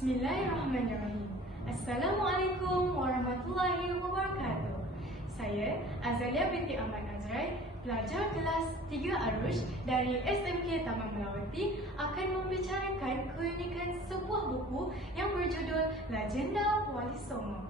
Bismillahirrahmanirrahim. Assalamualaikum warahmatullahi wabarakatuh. Saya Azalia binti Ahmad Azrai, pelajar kelas 3 Arush dari SMK Taman Melawati, akan membicarakan keunikan sebuah buku yang berjudul Legenda Wali Songo.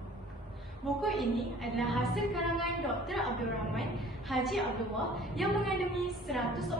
Buku ini adalah hasil karangan Dr. Abdul Rahman Haji Abdullah yang mengandungi 141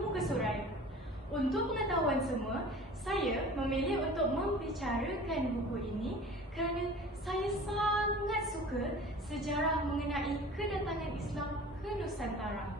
muka surat. Untuk pengetahuan semua, saya memilih untuk membicarakan buku ini kerana saya sangat suka sejarah mengenai kedatangan Islam ke Nusantara.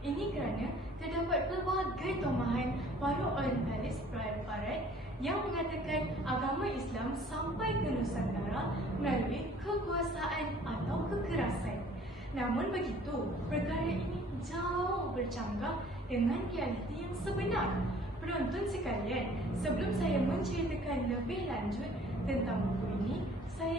Ini kerana terdapat pelbagai tomahan para orientalis barat yang mengatakan agama Islam sampai ke Nusantara melalui kekuasaan atau kekerasan. Namun begitu, perkara ini jauh bercanggah dengan realiti yang sebenar. Penonton sekalian, sebelum saya menceritakan lebih lanjut tentang buku ini, saya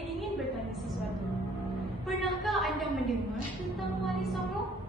ingin bertanya sesuatu. Pernahkah anda mendengar tentang Wali Songo?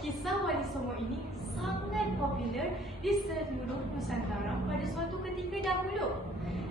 Kisah Wali Songo ini sangat popular di seluruh Nusantara pada suatu ketika dahulu.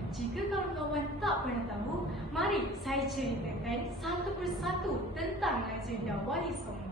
Jika kawan-kawan tak pernah tahu, mari saya ceritakan satu persatu tentang legenda Wali Songo.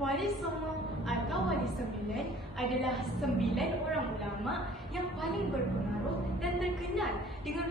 Wali Songo atau Wali Sembilan adalah 9 orang ulama yang paling berpengaruh dan terkenal dengan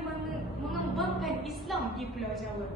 mengembangkan Islam di Pulau Jawa.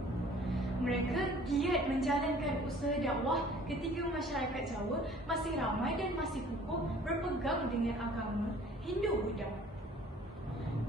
Mereka giat menjalankan usaha dakwah ketika masyarakat Jawa masih ramai dan masih kukuh berpegang dengan agama Hindu-Buddha.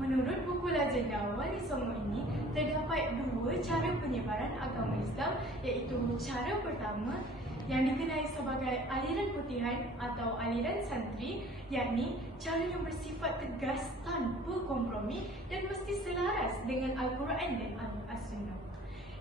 Menurut buku legenda Wali Songo ini, terdapat 2 cara penyebaran agama Islam, iaitu cara pertama yang dikenali sebagai aliran putihan atau aliran santri, yakni cara yang bersifat tegas tanpa kompromi dan mesti selaras dengan Al-Quran dan As-Sunnah.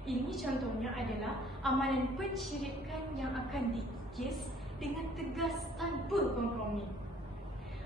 Ini contohnya adalah amalan pensyirikan yang akan dikikis dengan tegas tanpa kompromi.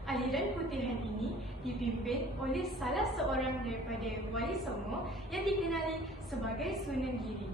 Aliran putihan ini dipimpin oleh salah seorang daripada Wali Songo yang dikenali sebagai Sunan Giri.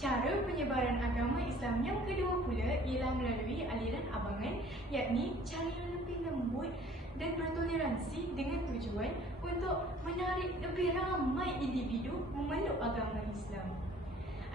Cara penyebaran agama Islam yang kedua pula ialah melalui aliran abangan, yakni cara yang lebih lembut dan bertoleransi dengan tujuan untuk menarik lebih ramai individu memeluk agama Islam.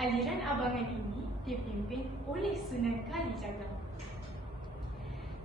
Aliran abangan ini dipimpin oleh Sunan Kalijaga.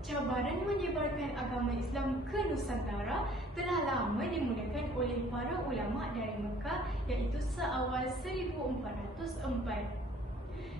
Cabaran menyebarkan agama Islam ke Nusantara telah lama dimulakan oleh para ulama dari Mekah, iaitu seawal 1404.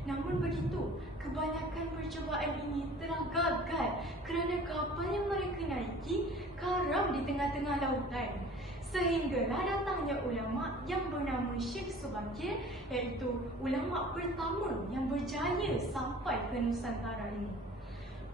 Namun begitu, kebanyakan percubaan ini telah gagal kerana kapal yang mereka naiki karam di tengah-tengah lautan. Sehinggalah datangnya ulama yang bernama Syekh Subakir, iaitu ulama pertama yang berjaya sampai ke Nusantara ini.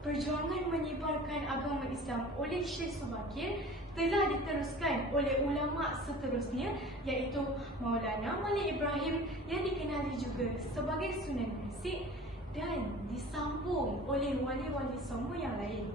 Perjuangan menyebarkan agama Islam oleh Syekh Subakir telah diteruskan oleh ulama seterusnya, iaitu Maulana Malik Ibrahim yang dikenali juga sebagai Sunan Gresik, dan disambung oleh wali-wali Songo yang lain.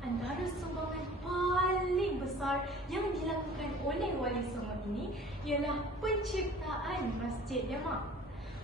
Antara sumbangan paling besar yang dilakukan oleh Wali Songo ini ialah penciptaan Masjid Demak.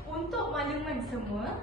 Untuk makluman semua,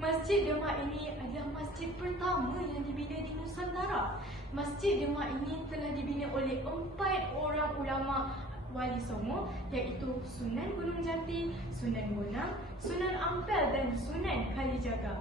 Masjid Demak ini adalah masjid pertama yang dibina di Nusantara. Masjid Demak ini telah dibina oleh 4 orang ulama Wali Songo, iaitu Sunan Gunung Jati, Sunan Bonang, Sunan Ampel dan Sunan Kalijaga.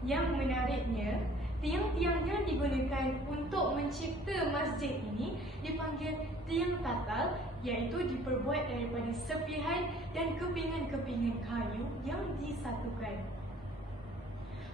Yang menariknya, tiang-tiang yang digunakan untuk mencipta masjid ini dipanggil tiang tatal, iaitu diperbuat daripada serpihan dan kepingan-kepingan kayu yang disatukan.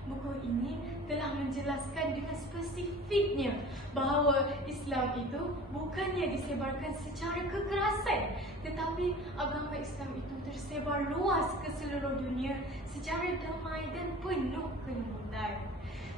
Buku ini telah menjelaskan dengan spesifiknya bahawa Islam itu bukannya disebarkan secara kekerasan, tetapi agama Islam itu tersebar luas ke seluruh dunia secara damai dan penuh kelembutan.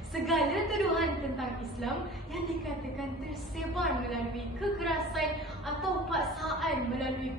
Segala tuduhan tentang Islam yang dikatakan tersebar melalui kekerasan atau paksaan melalui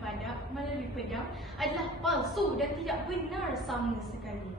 pedang adalah palsu dan tidak benar sama sekali.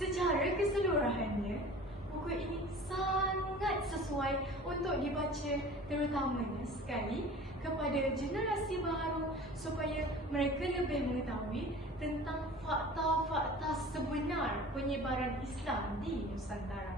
Secara keseluruhannya, buku ini sangat sesuai untuk dibaca, terutamanya sekali kepada generasi baru supaya mereka lebih mengetahui tentang fakta-fakta sebenar penyebaran Islam di Nusantara.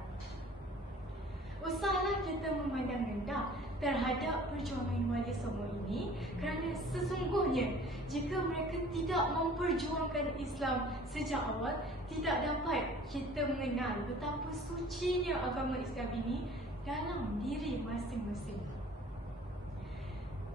Usahlah kita memandang rendah terhadap terhadap perjuangan Wali Songo ini kerana sesungguhnya jika mereka tidak memperjuangkan Islam sejak awal, tidak dapat kita mengenal betapa sucinya agama Islam ini dalam diri masing-masing.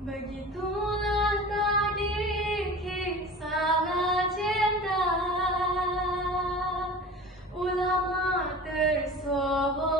Begitulah tadi kisah legenda ulama tersohor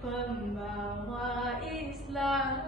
pembawa Islam,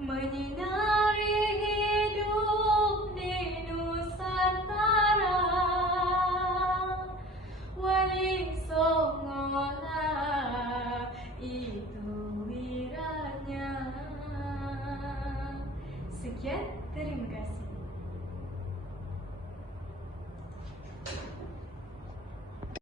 menyinari hidup di Nusantara. Wali Songo lah itu